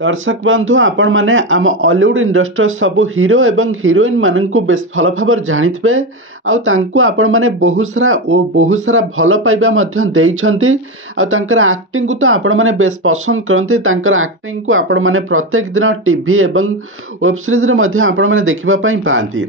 दर्शक बंधु आपण माने आम हॉलीवुड इंडस्ट्री सब हीरो एवं हीरोइन माननकु बेस भल भाव जानिथिबे आउ तांकु आपण माने बहुत सारा भल पाइबा मध्य देइछंती आउ तांकर एक्टिंग को तो आपण माने बेस पसंद करंती तांकर एक्टिंग को आपण माने प्रत्येक दिन टीवी एवं वेब सीरीज रे मध्य आपण माने देखिबा पई पांती।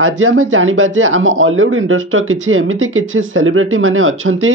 आज आमे जानिबा जे आम हॉलीवुड इंडस्ट्री किछि एमिति किछि सेलिब्रिटी माने अछंती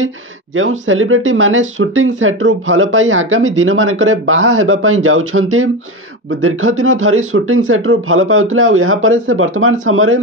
जो सेलिब्रिटी माने शूटिंग सेट रु भल पाई आगामी दिन मानकरे बाहा हेबा पई जाउछंती। दीर्घ दिन धरी शूटिंग सेट रु भल पाउतले आ यहाँ पर से वर्तमान समय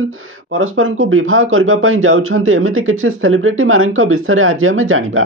परस्पर को विवाह करबा पई जाउछंती एमिति किछि सेलिब्रिटी मानक विषय रे आज आमे जानिबा।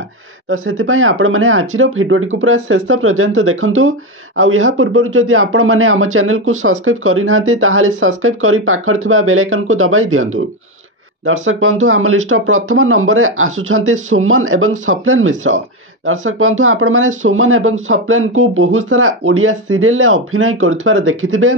तो सेतिपई आपण माने आजिर भिडियोटी को पूरा शेष पर्यंत देखंतु। आ यह पूर्व जदि आपण माने आम चैनल को सब्सक्राइब करि नांती ताहाले सब्सक्राइब करी पाखर थिबा बेल आइकन को दबाई दियंतु। दर्शक बंधु आम लिस्ट प्रथम नंबर में आसुछंती सुमन एवं स्वप्नेन मिश्र। दर्शक बंधु आपण माने सुमन एवं स्वप्नेन को बहुत सारा ओडिया सीरियल में अभिनय करुथिबार देखिथिबे।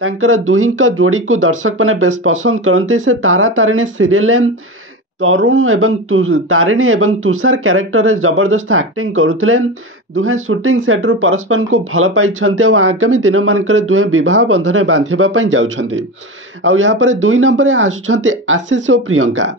तांकर दुहिंक जोड़ी को दर्शक माने बेस पसंद करंती। से तारा तारिणी सीरियल तरुण एवं तारिणी एवं तुषार कैरेक्टर रे जबरदस्त एक्टिंग करुथिले। दुहे शूटिंग सेट रु परस्पर को भल पाइछंती और आगामी दिन मानकर दुहे विवाह बंधन बांधिबा पई जाउछंती। आ यहाँ पर 2 नंबर में आसुछंती आशीष और प्रियंका।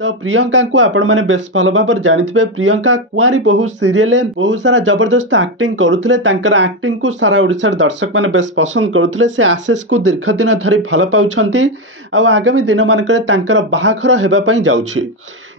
तो प्रियंका को आपण माने बेस भल भाव जानिथिबे। प्रियंका कुआरी बहु सीरियल बहुत सारा जबरदस्त एक्टिंग करुथिले। तांकर एक्टिंग को सारा ओडिसा दर्शक माने बेस पसंद करुथिले। से आशीष को दीर्घ दिन धरी भल पाउछंती आ आगामी दिन मानकर तांकर बाहाघर हेबा पई जाउछि।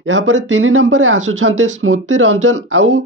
यहाँ पर 3 नंबर में आसुछंती स्मृति रंजन आउ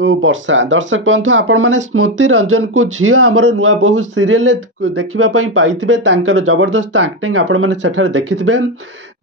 वर्षा। दर्शक बंधु आपण माने स्मृति रंजन को झियो आमर नुआ बहु सीरियल देखिबा पई पाइथिबे। तांकर जबरदस्त एक्टिंग आपण माने सेठारे देखिथिबे।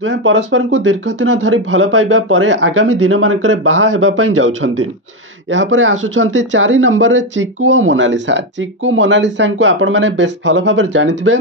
दुहे परस्पर को दीर्घ दिन धरी भल पाइबा परे आगामी दिन मानकर बाहा हेबा पई जाउछंती। यहाँ पर आसुछंती 4 नंबर रे चिकू और मोनालिसा। चिकू मोनालिसा को आपण माने बेस भल भाव जानिथिबे।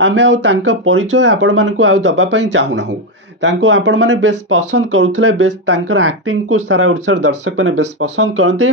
आमे आउ तांका परिचय आपण मानकु आउ दबा पई चाहुनाहु। तांको आपण माने बेस पसंद करुथिले। बेस तांकर एक्टिंग को सारा ओडिसा दर्शक माने बेस पसंद करंती।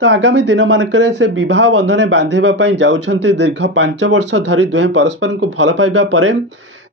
तो आगामी दिन मानकर से विवाह बंधन बांधिबा पई जाउछंती। दीर्घ 5 वर्ष धरी दुहे परस्पर को भल पाइबा परे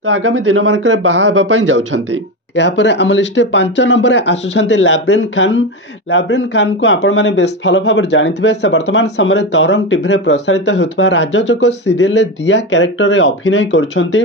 तो आगामी दिन मानकर बाहा हेबा पई जाउछंती। यहाँ पर आम लिस्ट 5 नंबर में आसुछंती लाब्रिन खान। लाब्रिन खान को आपण माने बेस भल भाव जानिथिबे। से वर्तमान समय तरंग टीवी रे प्रसारित होतबा राजजक सीरियल दिया कैरेक्टर रे अभिनय करुछंती।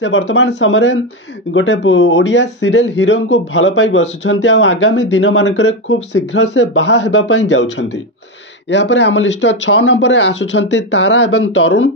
से वर्तमान समय गोटे ओडिया सीरियल हीरो को भल पाई बसुछंती आ आगामी दिन मानकर खूब शीघ्र से बाहा हेबा पई जाउछंती। यहाँ पर आम लिस्ट 6 नंबर में आसुछंती तारा एवं तरुण।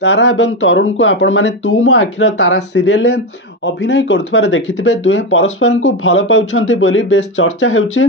तारा एवं तरुण को आपण माने तू मो आखिर तारा सीरियल अभिनय करुथिबार देखिथिबे। दुहे परस्पर को भल पाउछंती बोली बेस चर्चा हेउछि।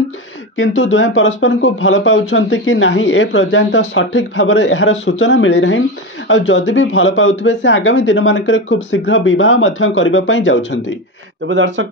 किंतु दुहे परस्पर को भल पाउछंती कि नाही ए पर्यंत सठिक भाव में यार सूचना मिली नाही। आ जदि भी भल पाउथिबे से आगामी दिन मानकर खूब शीघ्र विवाह मध्य करबा पई जाउछंती। तबे दर्शक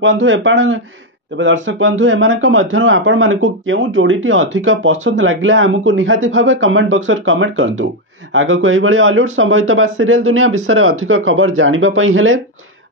बंधु एमानक मध्यनु आपण मानकु केउ जोड़ीटी अधिक पसंद लागिला हमकु निहाती भाव कमेंट बॉक्स रे कमेंट करंतु। आगो को एई भली हॉलीवुड संबंधित बा सीरियल दुनिया विषय अधिक खबर जानिबा पई हेले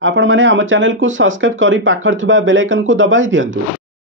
आपण माने हम चैनल को सब्सक्राइब करी पाखर थिबा बेल आइकन को दबाई दियंतु।